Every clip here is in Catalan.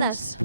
M'agrades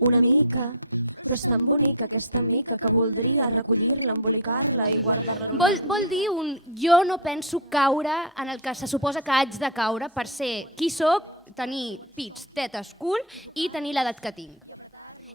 una mica, però és tan bonica aquesta mica que voldria recollir-la, embolicar-la i guardar-la. Vol dir un jo no penso caure en el que se suposa que haig de caure per ser qui sóc, tenir pits, tetes, cul i tenir l'edat que tinc.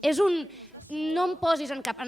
És un no em posis en cap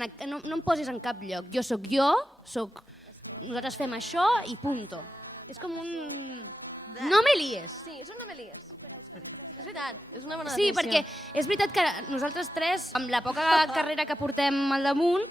lloc. Jo sóc jo, nosaltres fem això i punto. És com un... No me lies. Sí, perquè és veritat que nosaltres tres, amb la poca carrera que portem al damunt,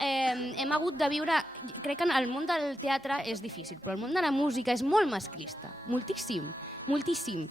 hem hagut de viure... Crec que el món del teatre és difícil, però el món de la música és molt masclista. Moltíssim, moltíssim.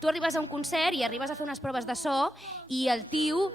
Tu arribes a un concert i arribes a fer unes proves de so i el tio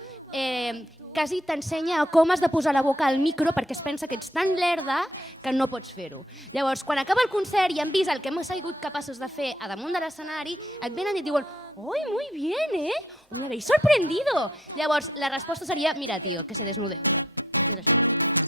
quasi t'ensenya com has de posar la boca al micro perquè es pensa que ets tan lerda que no pots fer-ho. Llavors, quan acaba el concert i han vist el que hem sigut capaços de fer a damunt de l'escenari, et venen i et diuen «Oi, muy bien, eh? Me habéis sorprendido!» Llavors, la resposta seria «Mira, tío, que se desnude».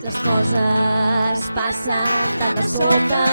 Les coses passen tan de sobte.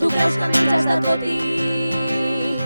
Tu creus que menges de tot i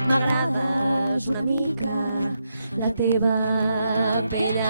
m'agrades una mica. La teva pell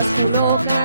més provoca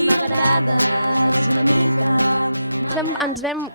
i m'agrades una mica.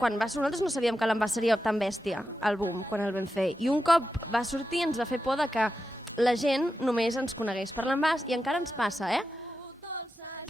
Nosaltres no sabíem que l'Envàs seria tan bèstia, el boom, quan el vam fer. I un cop va sortir ens va fer por de que la gent només ens conegués per l'Envàs i encara ens passa,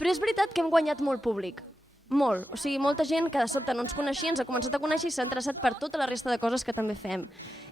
Però és veritat que hem guanyat molt públic. Molt. O sigui, molta gent que de sobte no ens coneixia, ens ha començat a conèixer i s'ha interessat per tota la resta de coses que també fem.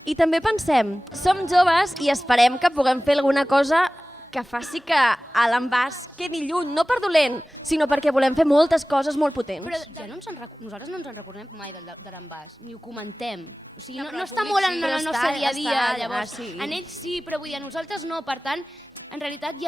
I també pensem, som joves i esperem que puguem fer alguna cosa que faci que a l'Envàs quedi lluny, no per dolent, sinó perquè volem fer moltes coses molt potents. Però ja nosaltres no ens en recordem mai de l'Envàs, ni ho comentem. O sigui, no està molt en el nostre dia a dia, llavors. En ells sí, però vull dir, a nosaltres no, per tant, en realitat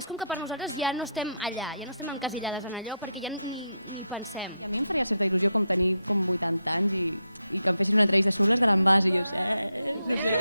és com que per nosaltres ja no estem allà, ja no estem encasillades en allò, perquè ja ni pensem. I a mi em faria certa il·lusió com tenir com 80 anys i que em fessin una entrevista sobre les de l'Envàs i jo, no sé.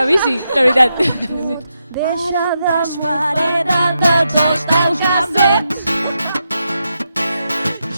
A mi sí, la veritat. Ara em desfaré de tots els teus laments.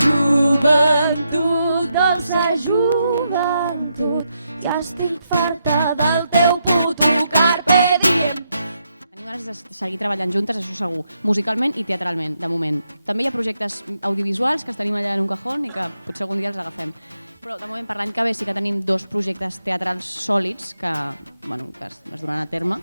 Joventut, dolça joventut, ja estic farta del teu puto carpe diem. Tenim ganes de seguir treballant juntes, això segur, musicalment i teatralment, de moment. També hi ha projectes audiovisuals que els tenim allà en un cajón i que potser algun dia els agafem. Però de moment per l'any que ve sí que tenim 2 projectes teatrals sòlids que es duran a terme.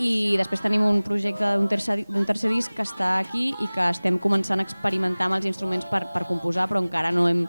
I després tenim un projecte d'un tercer disc que està aquí i que estem començant a experimentar amb els instruments per composar, però encara no hem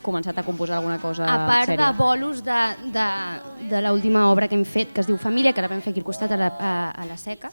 començat a composar alguna cosa sèria. A part de bolos de l'última obra que hem fet, que es diu Família, que la vam fer aquí al costat a la Seca.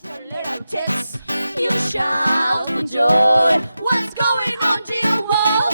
You shout from joy. What's going on to your wall?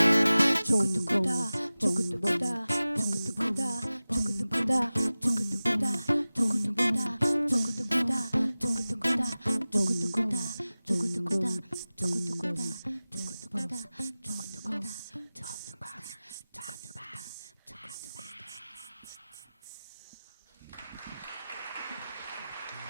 Chunguta, chunguta, chunguta, chunguta, chunguta,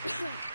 Thank you.